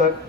तक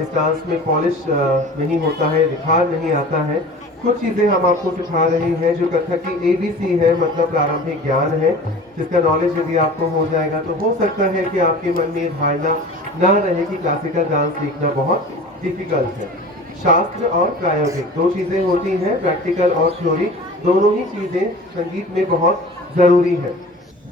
इस डांस में पॉलिश नहीं होता है, निखार नहीं आता है। कुछ चीज़ें हम आपको सिखा रहे हैं जो कथक की ABC है, मतलब प्रारंभिक ज्ञान है, जिसका नॉलेज यदि आपको हो जाएगा तो हो सकता है कि आपके मन में धारणा ना रहे कि क्लासिकल डांस सीखना बहुत डिफिकल्ट है। शास्त्र और प्रायोगिक दो चीज़ें होती हैं, प्रैक्टिकल और थ्योरी, दोनों ही चीज़ें संगीत में बहुत ज़रूरी है।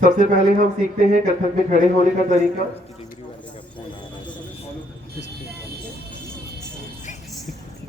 सबसे पहले हम सीखते हैं कथक में खड़े होने का तरीका।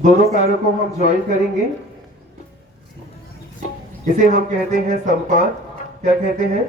दोनों पैरों को हम ज्वाइन करेंगे, इसे हम कहते हैं संपात। क्या कहते हैं?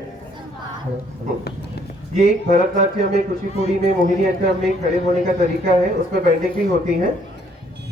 ये भरतनाट्यम में, कुचिपुड़ी में, मोहिनीअट्टम में खड़े होने का तरीका है, उसमें बेंडिंग भी होती है।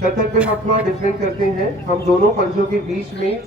कथक में हम थोड़ा डिफरेंट करते हैं, हम दोनों पंजों के बीच में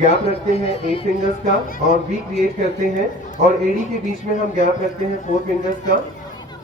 गैप रखते हैं 8 फिंगर्स का और वी क्रिएट करते हैं, और एडी के बीच में हम गैप रखते हैं 4 फिंगर्स का।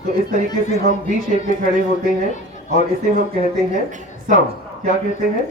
तो इस तरीके से हम वी शेप में खड़े होते हैं और इसे हम कहते हैं सम। क्या कहते हैं?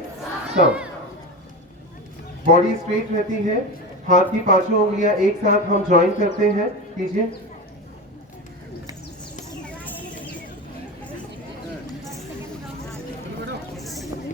सम। बॉडी स्ट्रेट रहती है, हाथ की पांचों उंगलियां एक साथ हम ज्वाइन करते हैं। कीजिए।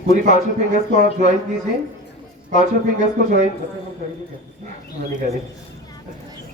पूरी पांचों फिंगर्स को आप ज्वाइन कीजिए, पांचों फिंगर्स को ज्वाइन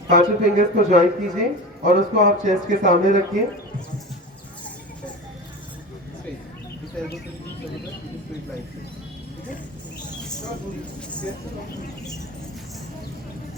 पांचों फिंगर्स को ज्वाइन कीजिए और उसको आप चेस्ट के सामने रखिए।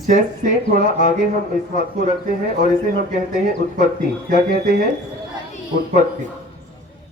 चेस्ट से थोड़ा आगे हम इस हाथ को रखते हैं और इसे हम कहते हैं उत्पत्ति। क्या कहते हैं? उत्पत्ति।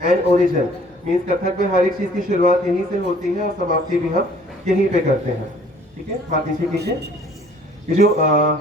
एंड ओरिजिन मीन्स कथक में हर एक चीज की शुरुआत यहीं से होती है और समाप्ति भी हम यहीं पे करते हैं। ठीक है, हाथ नीचे कीजिए। ये जो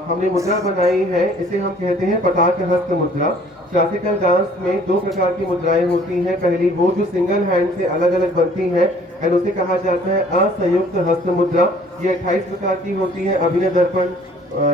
हमने मुद्रा बनाई है इसे हम कहते हैं पताक हस्त मुद्रा। क्लासिकल डांस में दो प्रकार की मुद्राएं होती हैं। पहली वो जो सिंगल हैंड से अलग अलग बनती है एंड उसे कहा जाता है असंयुक्त हस्त मुद्रा। ये 28 प्रकार की होती है अभिनय दर्पण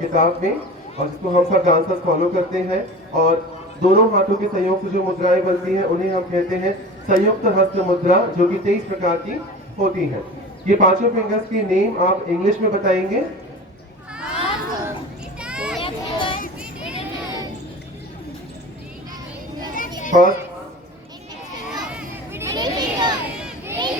किताब में, और जिसको हम सब डांसर्स फॉलो करते हैं। और दोनों हाथों के संयोग से जो मुद्राएं बनती हैं उन्हें हम कहते हैं संयुक्त हस्त मुद्रा, जो कि 23 प्रकार की होती है। ये पांचों फिंगर्स की नेम आप इंग्लिश में बताएंगे। फर्स्ट,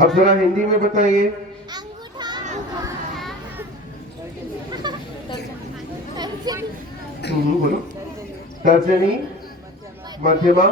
अब जरा हिंदी में बताइए। बोलो। तर्जनी, मध्यमा,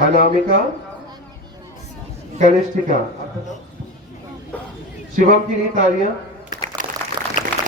अनामिका, कनिष्ठिका। शिवम के लिए तालियां।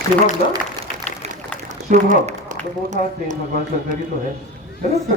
शिवम ना, शुभम तो वो था सेम, भगवान शंकर की तो है ना।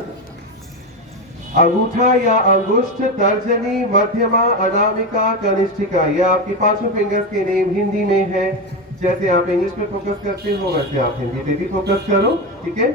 अंगूठा या अंगुष्ठ, तर्जनी, मध्यमा, अनामिका, कनिष्ठिका, ये आपकी पांचों फिंगर्स के नेम हिंदी में है। जैसे आप इंग्लिश पे फोकस करते हो वैसे आप हिंदी पे भी फोकस करो। ठीक है,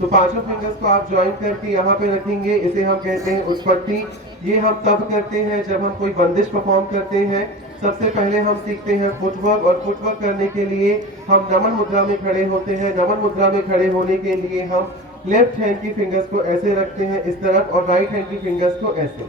तो पांचों फिंगर्स को आप ज्वाइन करके यहाँ पे रखेंगे, इसे हम कहते हैं उत्पत्ति। ये हम तब करते हैं जब हम कोई बंदिश परफॉर्म करते हैं। सबसे पहले हम सीखते हैं फुटवर्क, और फुटवर्क करने के लिए हम नमन मुद्रा में खड़े होते हैं। नमन मुद्रा में खड़े होने के लिए हम लेफ्ट हैंड की फिंगर्स को ऐसे रखते हैं इस तरफ, और राइट हैंड की फिंगर्स को ऐसे।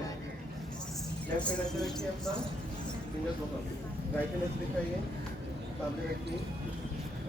लेफ्ट हैंड ऐसे रखिए अपना, फिंगर्स को राइट हैंड ऐसे दिखाइए, सामने रखिए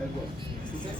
एल्बो। ठीक है,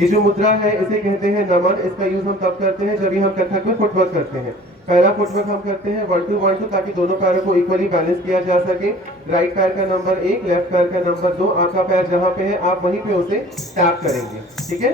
ये जो मुद्रा है इसे कहते हैं नमन। इसका यूज हम तब करते हैं जब हम कथक में फुटवर्क करते हैं। पहला फुटवर्क हम करते हैं 1 2 1 2, ताकि दोनों पैरों को इक्वली बैलेंस किया जा सके। राइट पैर का नंबर 1, लेफ्ट पैर का नंबर 2, आपका पैर जहां पे है आप वहीं पे उसे टैप करेंगे। ठीक है,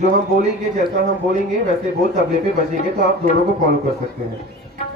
जो हम बोलेंगे, जैसा हम बोलेंगे वैसे बोल तबले पे बजेंगे, तो आप दोनों को फॉलो कर सकते हैं।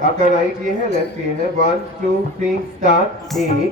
आपका राइट ये है, लेफ्ट ये है। 1 2 3 स्टार्ट। 1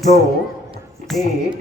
2 1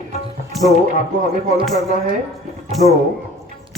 2, आपको हमें फॉलो करना है। 2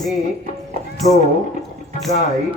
1 2, right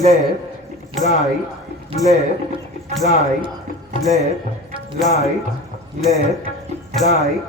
left, right left, right left, right left, right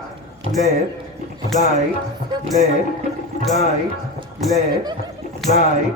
left, right left, right left, right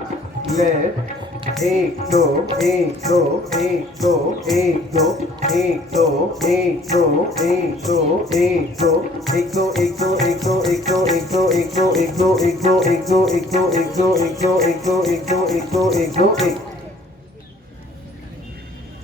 left. 1 2 1 2 1 2 1 2 1 2 1 2 1 2 1 2 1 2 1 2 1 2 1 2 1 2 1 2 1 2 1 2 1 2 1 2 1 2 1 2 1 2 1 2 1 2 1 2 1।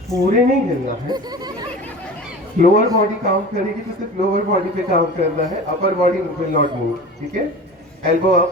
पूरे नहीं हिलना है, लोअर बॉडी काउंट करेगी तो सिर्फ लोअर बॉडी पे काउंट करना है, upper body will not move. ठीक है, एल्बो अप,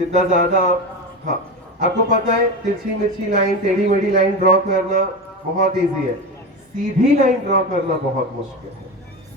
जितना ज्यादा आप, हाँ आपको पता है तिरछी मिर्ची लाइन, टेढ़ी मेढ़ी लाइन ड्रॉ करना बहुत इजी है, सीधी लाइन ड्रॉ करना बहुत मुश्किल है।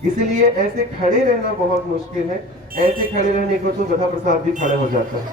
इसलिए ऐसे खड़े रहना बहुत मुश्किल है। ऐसे खड़े रहने को तो गधा प्रसाद भी खड़े हो जाता है।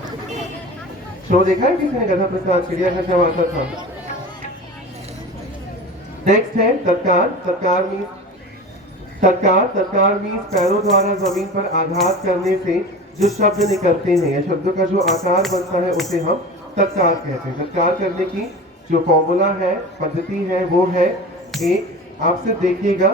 शो देखा है किसी ने गधा प्रसाद, चिड़ियाघर जब आता था। नेक्स्ट है तत्कार। तत्कार मीन्स पैरों द्वारा जमीन पर आघात करने से जो शब्द निकलते हैं या शब्द का जो आकार बनता है उसे हम तत्कार कहते हैं। तत्कार करने की जो फॉर्मूला है, पद्धति है, वो है एक, आप सिर्फ देखिएगा,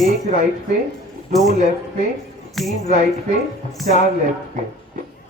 एक राइट पे, दो लेफ्ट पे, तीन राइट पे, चार लेफ्ट पे।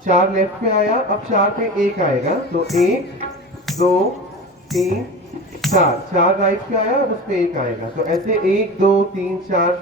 चार लेफ्ट पे आया, अब चार पे एक आएगा, तो एक, दो, तीन, चार। चार राइट पे आया, अब उस पे एक आएगा, तो ऐसे एक, दो, तीन, चार,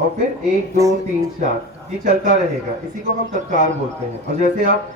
और फिर एक, दो, तीन, चार, ये चलता रहेगा। इसी को हम तत्कार बोलते हैं। और जैसे आप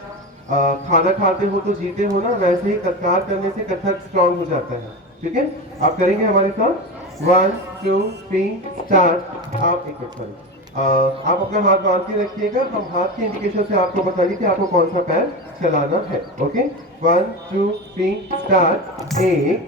खाना खाते हो तो जीते हो ना, वैसे ही तत्कार करने से कथक स्ट्रॉन्ग हो जाता है। ठीक है, आप करेंगे हमारे साथ। 1 2 3 स्टार्ट। आप एक मिनट, सॉरी, आप अपना हाथ बांध के रखिएगा, हम हाथ के इंडिकेशन से आपको बताइए कि आपको कौन सा पैर चलाना है। Okay, 1 2 3 start. 1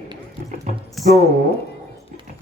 2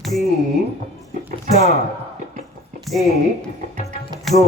3 4, 1 2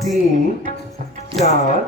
3 4,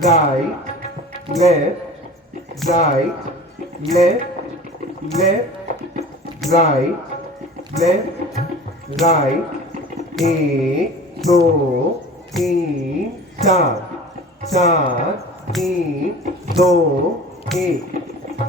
right left, right left, left right, left right. 1 2 3 4, 4 3 2 1,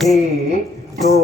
1 2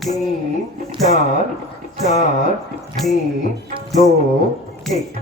3 4, 4 3 2 1।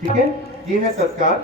ठीक है, ये है तत्कार।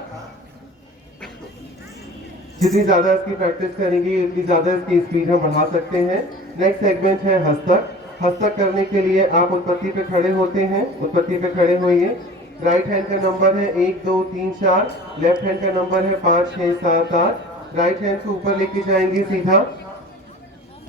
जितनी ज्यादा इसकी प्रैक्टिस करेंगे उतनी ज्यादा इसकी स्पीड हम बढ़ा सकते हैं। नेक्स्ट सेगमेंट है हस्तक। हस्तक करने के लिए आप उत्पत्ति पे खड़े होते हैं। उत्पत्ति पे खड़े होइए। राइट हैंड का नंबर है 1 2 3 4, लेफ्ट हैंड का नंबर है 5 6 7 8। राइट हैंड को ऊपर लेके जाएंगे सीधा,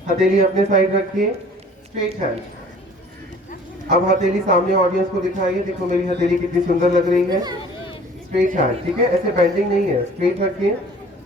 हथेली अपने साइड रखिए, स्ट्रेट हैंड। अब हथेली सामने ऑडियंस को दिखाइए, देखो मेरी हथेली कितनी सुंदर लग रही है। स्ट्रेट हैंड, ठीक है, ऐसे बेंडिंग नहीं है, स्ट्रेट रखिए।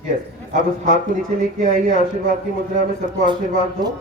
यस, अब उस हाथ को नीचे लेके आइए आशीर्वाद की मुद्रा में, सबको आशीर्वाद दो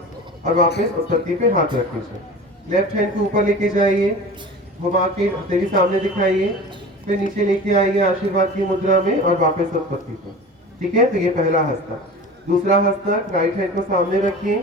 और वापस उत्पत्ति पे हाथ रख लीजिए। लेफ्ट हैंड को ऊपर लेके जाइए, घुमा के हथेली सामने दिखाइए, फिर नीचे लेके आइए आशीर्वाद की मुद्रा में और वापस उत्पत्ति पे। ठीक है, तो ये पहला हस्तक। दूसरा हस्तक, राइट हैंड को सामने रखिए,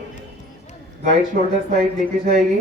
राइट शोल्डर साइड लेके जाइए,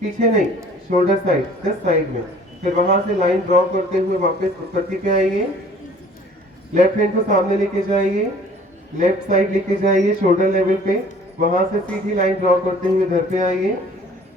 पीछे नहीं, शोल्डर साइड, जस्ट साइड में। फिर वहां से लाइन ड्रॉ करते हुए वापस उत्पत्ति पे आइए। लेफ्ट हैंड को सामने लेके जाइए, लेफ्ट साइड लेके जाइए शोल्डर लेवल पे, वहां से सीधी लाइन ड्रॉ करते हुए घर पे आइए।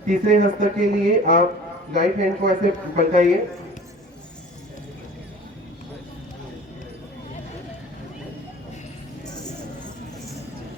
तीसरे हस्तक के लिए आप राइट हैंड को ऐसे पलटाइए,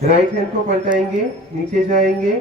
राइट हैंड को पलटाएंगे, नीचे जाएंगे,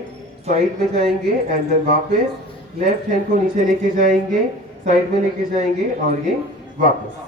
साइड में जाएंगे एंड देन वापस लेफ्ट हैंड को नीचे लेके जाएंगे, साइड में लेके जाएंगे और ये वापस।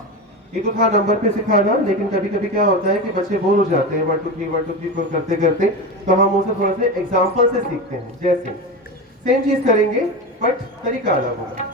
ये तो था नंबर पे सिखाना, लेकिन कभी कभी क्या होता है कि बच्चे बोर हो जाते हैं 1 2 3 1 2 3 4 करते करते, तो हम उसे थोड़ा से एग्जाम्पल से सीखते हैं। जैसे सेम चीज करेंगे बट तरीका अलग होगा।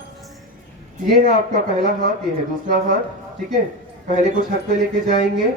ये है आपका पहला हाथ, ये है दूसरा हाथ। ठीक है, पहले को छत पे लेके जाएंगे,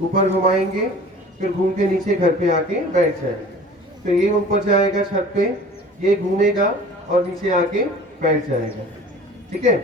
ऊपर घुमाएंगे, फिर घूम के नीचे घर पे आके बैठ जाएंगे। तो ये ऊपर जाएगा छत पे, ये घूमेगा और नीचे आके बैठ जाएगा। ठीक है,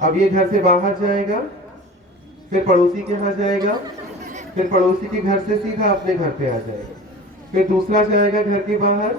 अब ये घर से बाहर जाएगा, फिर पड़ोसी के यहाँ जाएगा, फिर पड़ोसी के घर से सीधा अपने घर पे आ जाएगा, फिर दूसरा जाएगा घर के बाहर,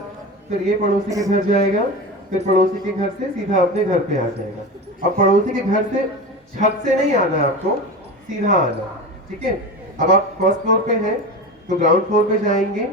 फिर ये पड़ोसी के घर जाएगा, फिर पड़ोसी के घर से सीधा अपने घर पे आ जाएगा। अब पड़ोसी के घर से छत से नहीं आना है आपको, सीधा आना। ठीक है, अब आप फर्स्ट फ्लोर पे हैं तो ग्राउंड फ्लोर पे जाएंगे,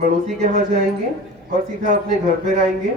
पड़ोसी के यहाँ जाएंगे और सीधा अपने घर पे आएंगे।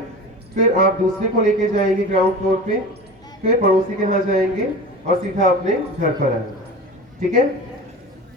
फिर आप दूसरे को लेके जाएंगे ग्राउंड फ्लोर पे, फिर पड़ोसी के यहाँ जाएंगे और सीधा अपने घर पर आएंगे। ठीक है,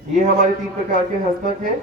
ये हमारे 3 प्रकार के हस्तक हैं।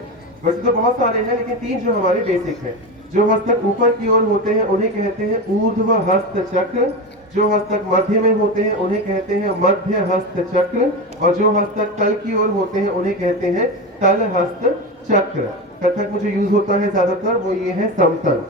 वैसे तो बहुत सारे हैं, लेकिन 3 जो हमारे बेसिक हैं। जो हस्तक ऊपर की ओर होते हैं उन्हें कहते हैं ऊर्ध्व हस्त चक्र, जो हस्तक मध्य में होते हैं उन्हें कहते हैं मध्य हस्त चक्र, और जो हस्तक तल की ओर होते हैं उन्हें कहते हैं तल हस्त चक्र। कथक में जो यूज होता है ज्यादातर वो ये है समतल।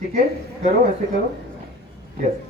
ठीक है, करो, ऐसे करो। यस,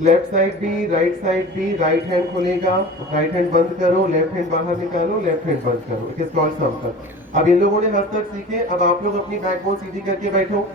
लेफ्ट साइड भी, राइट साइड भी, राइट हैंड खुलेगा, राइट हैंड बंद करो, लेफ्ट हैंड बाहर निकालो, लेफ्ट हैंड बंद करो। इट इज कॉल्ड समतल। अब इन लोगों ने हस्तक सीखे, अब आप लोग अपनी बैकबोन सीधी करके बैठो,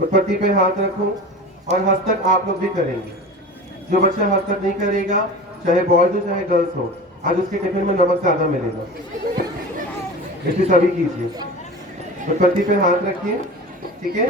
उत्पत्ति पे हाथ रखो और हस्तक आप लोग भी करेंगे। जो बच्चा हस्तक नहीं करेगा, चाहे बॉयज हो चाहे गर्ल्स हो, आज उसके टिफिन में नमक ज्यादा मिलेगा, इसलिए सभी कीजिए। उत्पत्ति पे हाथ रखिए, ठीक है।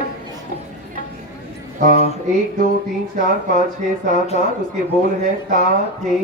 1 2 3 4 5 6 7 8। उसके बोल है ता थे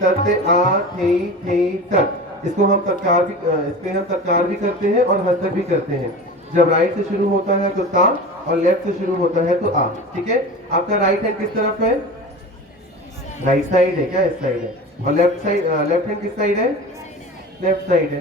तत आ थे तत। इसको हम तत्कार भी इस पे हम तत्कार भी करते हैं और हस्तक भी करते हैं। जब राइट से शुरू होता है तो ता और लेफ्ट से शुरू होता है तो आ, ठीक है। आपका राइट हैंड किस तरफ है? राइट साइड है क्या? इस साइड है। और लेफ्ट हैंड किस साइड है? लेफ्ट साइड है,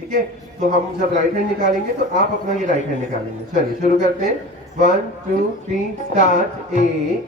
ठीक है। तो हम जब राइट हैंड निकालेंगे तो आप अपना ये राइट हैंड निकालेंगे। चलिए शुरू करते हैं। 1 2 3 स्टार्ट। 1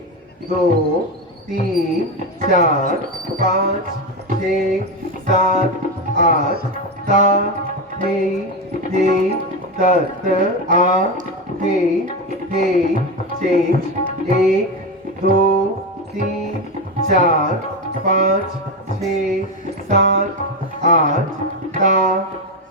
2 3 4 5 6 7 8। ता थे तत आ थे चेंज। 1 2 3 4 5 6 7 8। ता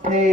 थे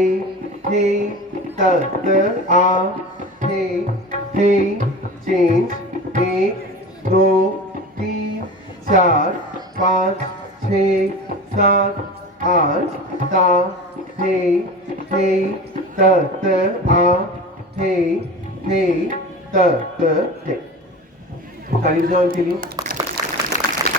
तत आ थे चेंज। 1 2 3 4 5 6 7 8। ता थे तत आ थे तत थे। ताली बजाओ इनके लिए।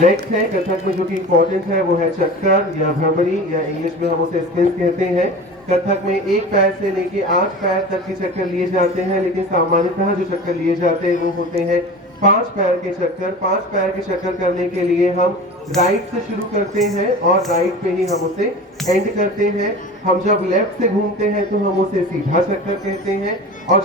नेक्स्ट है कथक में जो कि इंपॉर्टेंट है वो है चक्कर या भ्रमरी, या इंग्लिश में हम उसे स्पिन्स कहते हैं। कथक में एक पैर से लेके 8 पैर तक के चक्कर लिए जाते हैं, लेकिन सामान्यतः जो चक्कर लिए जाते हैं वो होते हैं 5 पैर के चक्कर। 5 पैर के चक्कर करने के लिए हम राइट से शुरू करते हैं और राइट पे ही हम उसे एंड करते हैं। हम जब लेफ्ट से घूमते हैं तो हम उसे सीधा चक्कर कहते हैं, और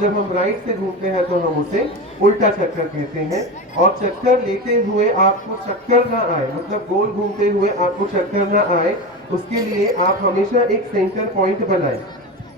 जब हम राइट से घूमते हैं तो हम उसे उल्टा चक्कर कहते हैं। और चक्कर लेते हुए आपको चक्कर ना आए, मतलब गोल घूमते हुए आपको चक्कर ना आए, उसके लिए आप हमेशा एक सेंटर पॉइंट बनाएं।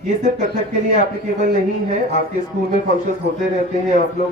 ये सिर्फ कथक के लिए एप्लीकेबल नहीं है, आपके स्कूल में फंक्शंस होते रहते हैं, आप लोग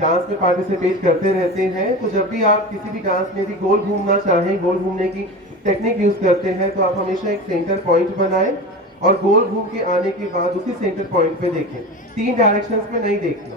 डांस में पार्टिसिपेट करते रहते हैं, तो जब भी आप किसी भी डांस में भी गोल घूमना चाहें, गोल घूमने की टेक्निक यूज करते हैं, तो आप हमेशा एक सेंटर पॉइंट बनाएं और गोल घूम के आने के बाद उसी सेंटर पॉइंट पे देखें। 3 डायरेक्शंस में नहीं देखना,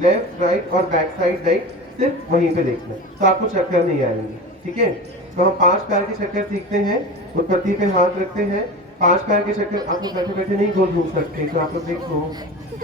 लेफ्ट राइट और बैक साइड राइट, सिर्फ वहीं पे देखना, तो आपको चक्कर नहीं आएंगे, ठीक है। तो हम 5 पैर के चक्कर सीखते हैं। उत्पत्ति पे हाथ रखते हैं। 5 पैर के चक्कर आप लोग बैठे बैठे नहीं गोल घूम सकते, तो आप लोग देखो,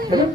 है ना,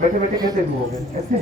बैठे बैठे कैसे घूमोगे? ऐसे।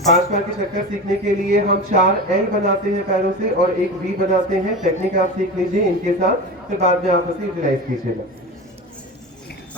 5 पैर के चक्कर सीखने के लिए हम 4 एल बनाते हैं पैरों से और एक वी बनाते हैं। टेक्निक आप सीख लीजिए इनके साथ, फिर बाद में आप उसे यूटिलाइज कीजिएगा।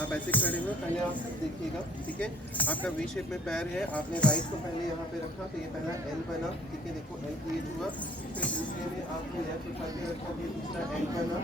आप ऐसे खड़े हुए पहले आप देखिएगा, ठीक है। आपका वी शेप में पैर है, आपने राइट को पहले यहाँ पे रखा, तो ये पहला एल बना, ठीक है। देखो एल क्रिएट हुआ। फिर दूसरे में आपने लेफ्ट को पहले रखा, फिर दूसरा एल बना।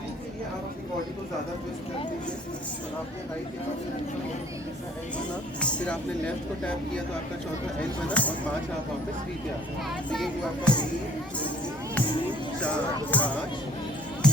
इसलिए आप अपनी बॉडी को ज़्यादा ट्विस्ट कर दीजिए, तो आपने राइट के पास दूसरा एल बना, फिर आपने लेफ्ट को टैप किया तो आपका चौथा एल बना, और 5 आप वापस वी पे आते हैं। तो ये हुआ आपका 1 2 3 4 5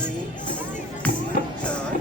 1 3 4।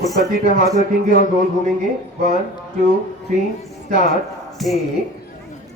उत्पत्ति पे हाथ रखेंगे और गोल घूमेंगे। 1 2 3 स्टार्ट। 1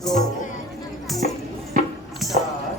2 3 4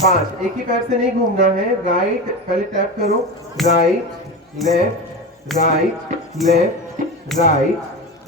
5। एक ही पैर से नहीं घूमना है, राइट पहले टैप करो, right left right left right.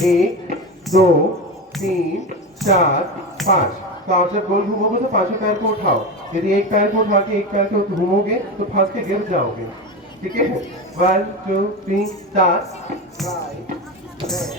1 2 3 4 5। तो आप जब गोल घूमोगे तो पांचों पैर को उठाओ। यदि एक पैर को उठा के एक पैर को घूमोगे तो फंस के गिर जाओगे, ठीक है। 1 2 3 स्टार्ट। Right left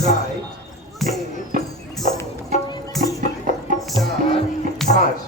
right 1 2 3 4 5।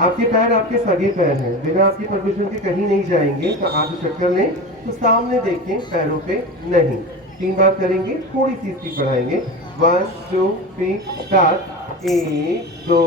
आपके पैर आपके सगे पैर हैं, बिना आपकी परमिशन के कहीं नहीं जाएंगे। तो आप चक्कर लें तो सामने देखें, पैरों पे नहीं। 3 बार करेंगे, थोड़ी सी स्पीड बढ़ाएंगे। 1 2 3 स्टार्ट। 1 2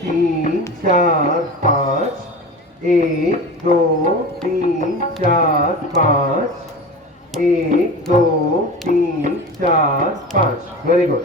3 4 5। 1 2 3 4 5। 1 2 3 4 5। Very good.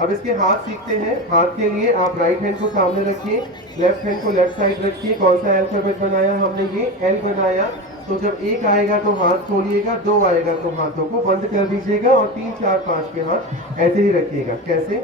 अब इसके हाथ सीखते हैं। हाथ के लिए आप राइट हैंड को सामने रखिए, लेफ्ट हैंड को लेफ्ट साइड रखिए। कौन सा अल्फाबेट बनाया हमने? ये एल बनाया। तो जब एक आएगा तो हाथ खोलिएगा, दो आएगा तो हाथों को बंद कर दीजिएगा और 3 4 5 पे हाथ ऐसे ही रखिएगा। कैसे?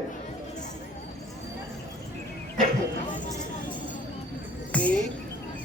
1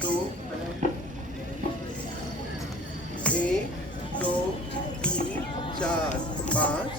2 1 2 3 4 5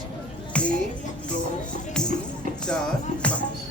1 2 3 4 5।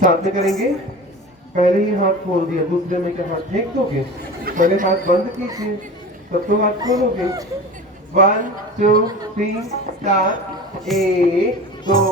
साथ में करेंगे। पहले ही हाथ खोल दिया, दूसरे में क्या हाथ फेंक दोगे? पहले हाथ बंद कीजिए, तब तो हाथ खोलोगे। 1 2 3 स्टार्ट। 1 2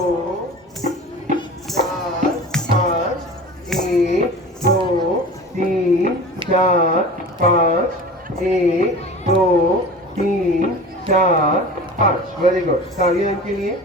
4 5 1 2 3 4 5 1 2 3 4 5। वेरी गुड, तालियां इनके लिए।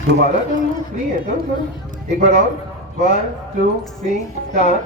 दोबारा करो, फ्री है, करो करो एक बार और। 1 2 3 4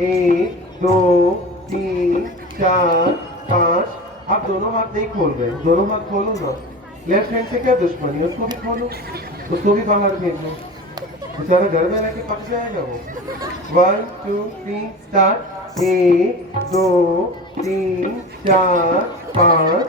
1 2 3 4 5। आप दोनों हाथ नहीं खोल रहे, दोनों हाथ खोलो ना। लेफ्ट हैंड से क्या दुश्मनी है, उसको भी खोलो, उसको भी बाहर भेजो, बेचारा घर में रह के पक जाएगा वो। 1 2 3 स्टार्ट। 1 2 3 4 5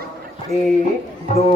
1 2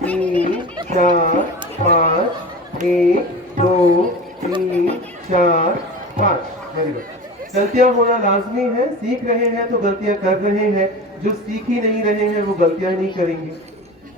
3 4 5 1 2 3 4 5। Very good. गलतियां होना लाजमी है, सीख रहे हैं तो गलतियां कर रहे हैं, जो सीख ही नहीं रहे हैं वो गलतियां नहीं करेंगे,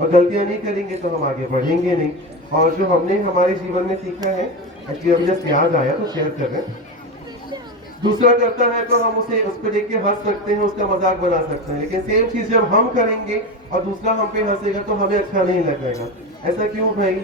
और गलतियां नहीं करेंगे तो हम आगे बढ़ेंगे नहीं। और जो हमने हमारे जीवन में सीखा है, एक्चुअली अभी जस्ट याद आया तो शेयर कर रहे हैं। दूसरा करता है तो हम उसे उस पर देख के हंस सकते हैं, उसका मजाक बना सकते हैं, लेकिन सेम चीज जब हम करेंगे और दूसरा हम पे हंसेगा तो हमें अच्छा नहीं लगेगा। ऐसा क्यों भाई?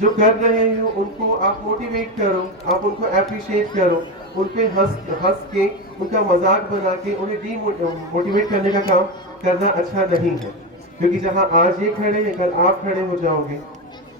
जो कर रहे हो उनको आप मोटिवेट करो, आप उनको अप्रिशिएट करो, उन पे हंस हंस के, उनका मजाक बना के उन्हें डीमोटिवेट करने का काम करना अच्छा नहीं है। क्योंकि जहां आज ये खड़े हैं कल आप खड़े हो जाओगे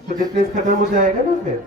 तो डिफरेंस खत्म हो जाएगा ना फिर।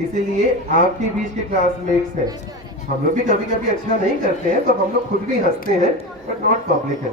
इसीलिए आपके बीच के क्लासमेट्स हैं, हम लोग भी कभी कभी अच्छा नहीं करते हैं तो हम लोग खुद भी हंसते हैं, बट नॉट पब्लिकली।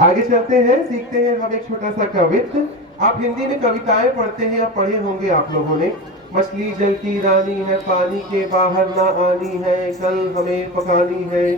आगे चलते हैं, सीखते हैं हम एक छोटा सा कवित्व। आप हिंदी में कविताएं पढ़ते हैं या पढ़े होंगे आप लोगों ने। मछली जल की रानी है, पानी के बाहर ना आनी है, कल हमें पकानी है,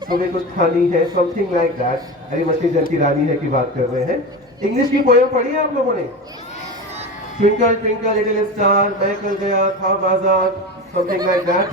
सुबह कुछ खानी है, समथिंग लाइक दैट। अरे मछली जल की रानी है की बात कर रहे हैं। इंग्लिश की पोयम पढ़ी है आप लोगों ने? ट्विंकल ट्विंकल लिटिल स्टार, मैं कल गया था बाजार, समथिंग लाइक दैट।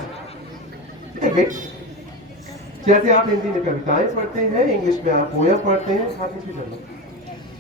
जैसे आप हिंदी में कविताएं पढ़ते हैं, इंग्लिश में आप पोयम पढ़ते हैं, हाथ नीचे कर लो।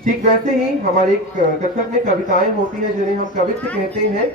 ठीक वैसे ही हमारे कथक में कविताएं होती हैं जिन्हें हम कवित्व कहते हैं।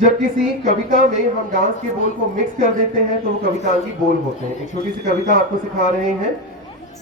जब किसी कविता में हम डांस के बोल को मिक्स कर देते हैं तो वो कवितांगी बोल होते हैं। एक छोटी सी कविता आपको सिखा रहे हैं।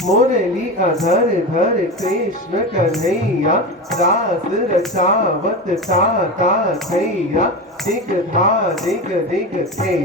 मोरली अधर धर कृष्ण कन्हैया, रास रचावत ताता थैया, दिग धा दिग दिग थे,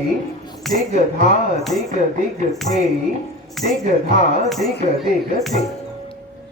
दिग धा दिग दिग थे, दिग धा दिग दिग थे।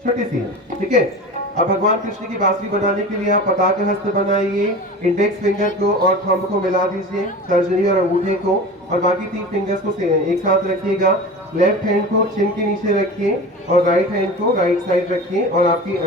छोटी सी है, ठीक है। अब भगवान कृष्ण की बांसुरी बनाने के लिए आप पताक हस्त बनाइए। इंडेक्स फिंगर को और थंब को मिला दीजिए, तर्जनी और अंगूठे को, और बाकी 3 फिंगर्स को एक साथ रखिएगा। लेफ्ट हैंड को चिन के नीचे रखिए और राइट हैंड को राइट साइड रखिए, और आपकी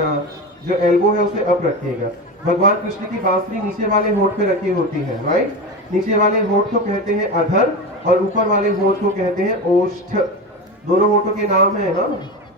जो एल्बो है उसे अप रखिएगा। भगवान कृष्ण की बांसुरी नीचे वाले होंठ पे रखी होती है, राइट। नीचे वाले होंठ को कहते हैं अधर और ऊपर वाले होंठ को कहते हैं ओष्ठ। दोनों होठों के नाम है, हाँ,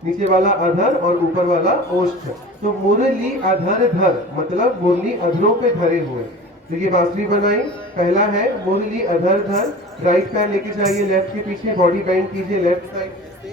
नीचे वाला अधर और ऊपर वाला ओष्ठ। तो मुरली अधर धर मतलब मुरली अधरों पे धरे हुए। तो ये बांसुरी बनाई। पहला है मुरली अधर धर, राइट पैर लेके जाइए लेफ्ट के पीछे, बॉडी बेंड कीजिए लेफ्ट साइड से।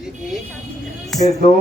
ये 1, फिर 2,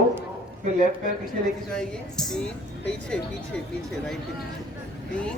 फिर लेफ्ट पैर पीछे लेके जाइए, 3, पीछे पीछे पीछे राइट के पीछे, 3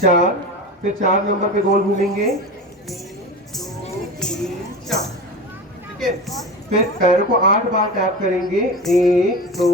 4, फिर 4 नंबर पे गोल घूमेंगे, 1 2 3 4, ठीक है। फिर पैरों को 8 बार टैप करेंगे, 1 2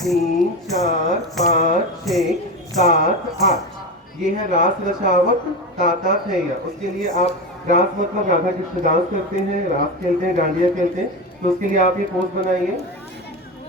3 4 5 6 7 8। ये है रास रचावत ताता थैया। उसके लिए आप, रास मतलब राधा कृष्ण डांस करते हैं, रास खेलते हैं, डांडिया खेलते हैं, तो उसके लिए आप ये पोज बनाइए।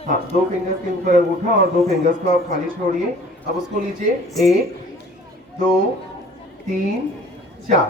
हाँ, 2 फिंगर्स के ऊपर अंगूठा और 2 फिंगर्स को आप खाली छोड़िए। अब उसको लीजिए, 1 2 3 4,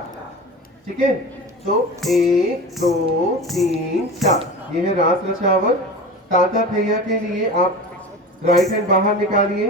ठीक है। तो 1 2 3 4, ये है रास रचावत। ताता थैया के लिए आप राइट हैंड बाहर निकालिए,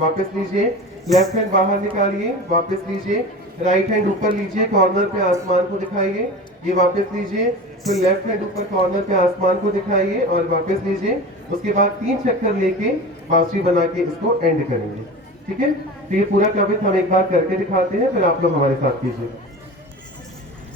वापस लीजिए, लेफ्ट हैंड बाहर निकालिए, वापस लीजिए, राइट हैंड ऊपर लीजिए, कॉर्नर पे आसमान को दिखाइए, ये वापस लीजिए, फिर लेफ्ट हैंड ऊपर कॉर्नर पे आसमान को दिखाइए और वापस लीजिए। उसके बाद 3 चक्कर लेके बांसुरी बना के इसको एंड करेंगे, ठीक है। तो ये पूरा कवित हम एक बार करके दिखाते हैं, फिर आप लोग हमारे साथ कीजिए।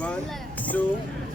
1 2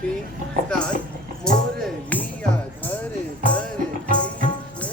3 स्टार्ट। मुरलिया धर धर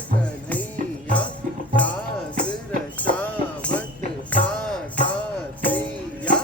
कन्हैया दास रसावत दाता थैया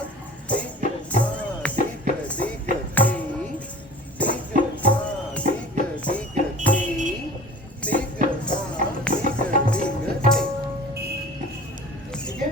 दिग धा दिग दिग थई दिग धा दिग दिग थई दिग धा दिग दिग थई। ठीक है,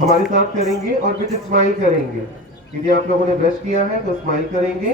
हमारे साथ करेंगे और विद स्माइल करेंगे। यदि आप लोगों ने ब्रश किया है तो स्माइल करेंगे,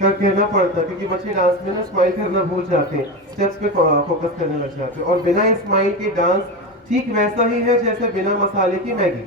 कर कहना पड़ता है क्योंकि बच्चे डांस में ना स्माइल करना भूल जाते हैं, स्टेप्स पे फोकस करने लग जाते हैं। और बिना स्माइल के डांस ठीक वैसा ही है जैसे बिना मसाले की मैगी।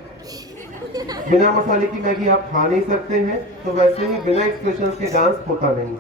बिना मसाले की मैगी आप खा नहीं सकते हैं, तो वैसे ही बिना एक्सप्रेशन के डांस होता नहीं।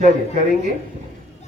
चलिए करेंगे।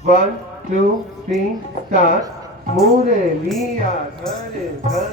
1 2 3 स्टार्ट। मुरलिया धर धर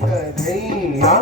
कन्हैया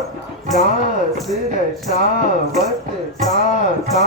दास रसावत दाता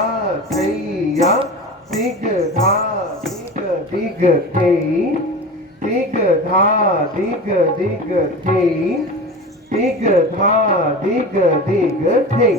थैया दिग धा दिग दिग थई दिग धा दिग दिग थई दिग धा दिग दिग थई।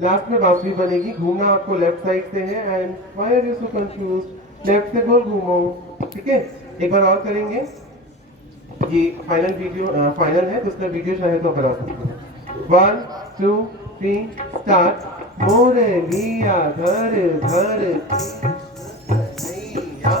लास्ट में बांसुरी बनेगी। घूमना आपको लेफ्ट साइड से है and why are you so confuse, left से गोल घूमो, ठीक है। एक बार और करेंगे। ये फाइनल वीडियो फाइनल है, तो उसका वीडियो चाहे तो बना सकते हैं। 1 2 3 स्टार्ट। मुरलिया धर धर कन्हैया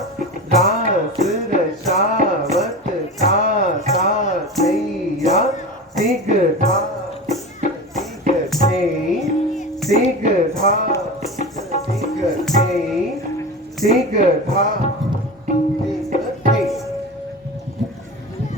दास रसावत दाता थैया दिग धा दिग थई दिग धा दिग थई दिग धा दिग थई।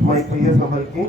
माइक भैया संभल के।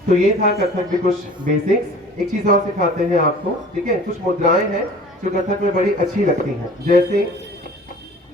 तो ये था कथक के कुछ बेसिक्स। एक चीज और सिखाते हैं आपको, ठीक है। कुछ मुद्राएं हैं जो कथक में बड़ी अच्छी लगती हैं, जैसे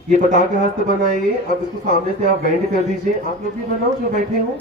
ये पताका हस्त बनाइए। अब इसको सामने से आप बेंड कर दीजिए। आप लोग भी बनाओ जो बैठे हो।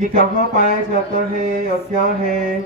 ये कहाँ पाया जाता है और क्या है?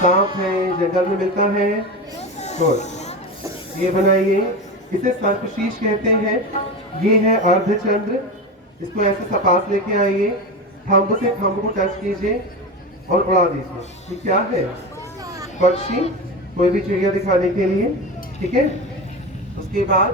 सांप है, जंगल में मिलता है। गुड, ये बनाइए। इसे सर्पशीष कहते हैं। ये है अर्धचंद्र। इसको ऐसे सपाट लेके आइए, थंब से थंब को टच कीजिए और उड़ा दीजिए। ये क्या है? पक्षी, कोई भी चिड़िया दिखाने के लिए, ठीक है। उसके बाद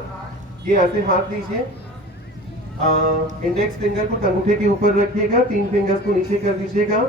ये ऐसे हाथ दीजिए, इंडेक्स फिंगर को अंगूठे के ऊपर रखिएगा, 3 फिंगर्स को नीचे कर दीजिएगा।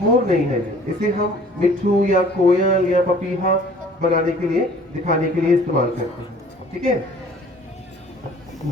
मोर नहीं है, इसे हम मिट्ठू या कोयल या पपीहा बनाने के लिए, दिखाने के लिए इस्तेमाल करते हैं, ठीक है।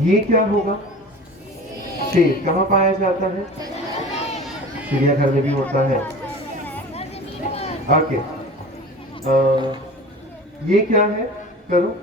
ये क्या होगा? शेर। कहाँ पाया जाता है? चिड़ियाघर में भी होता है। ओके, ये क्या है? करो।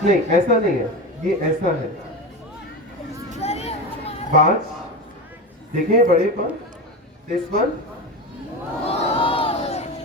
नहीं, ऐसा नहीं है, ये ऐसा है। बाज, देखें बड़े पर, दिस वन।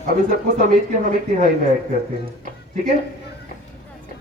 अब इन सबको समेट के हम एक तिहाई में ऐड करते हैं, ठीक है।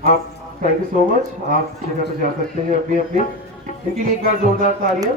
आप थैंक यू सो मच। आप जगह पर जा सकते हैं अपनी अपनी। इनके लिए एक बार जोरदार तालियां।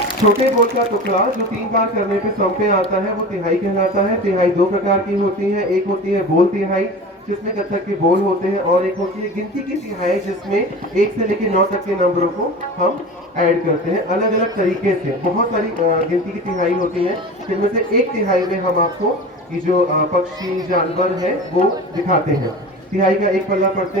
छोटे बोल का टुकड़ा जो 3 बार करने पे सम पे आता है वो तिहाई कहलाता है। तिहाई 2 प्रकार की होती है। एक होती है बोल तिहाई जिसमें कथक के बोल होते हैं, और एक होती है गिनती की तिहाई जिसमें 1 से लेकर 9 तक के नंबरों को हम ऐड करते हैं अलग अलग तरीके से। बहुत सारी गिनती की तिहाई होती है, जिनमें से एक तिहाई में हम आपको ये जो पक्षी जानवर है वो दिखाते हैं। तिहाई का एक पल्ला पढ़ते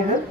हैं।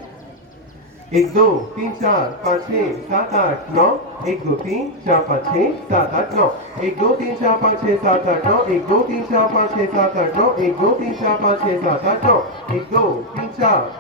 1 2 3 4 5 6 7 8 9 1 2 3 4 5 6 7 8 9 1 2 3 4 5 6 7 8 9 1 2 3 4 5 6 7 8 9 1 2 3 4 5 6 7 8 9 1 2 3 4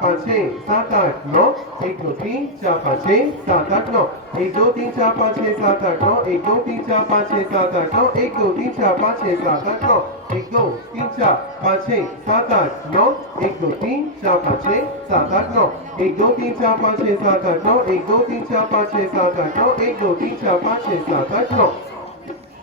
5 6 7 8 9 1 2 3 4 5 6 7 8 9 1 2 3 4 5 6 7 8 9 1 2 3 4 5 6 7 8 9 1 2 3 4 5 6 7 8 9 1 2 3 4 5 6 7 8 9 1 2 3 4 5 6 7 8 9 1 2 3 4 5 6 7 8 9 1 2 3 4 5 6 7 8 9 1 2 3 4 5 6 7 8 9।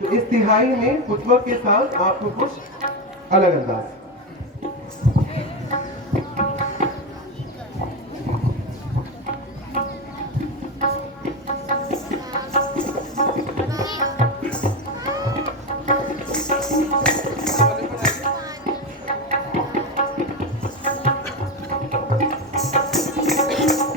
तो इस तिहाई में फुटवर्क के साथ आपको कुछ अलग अंदाज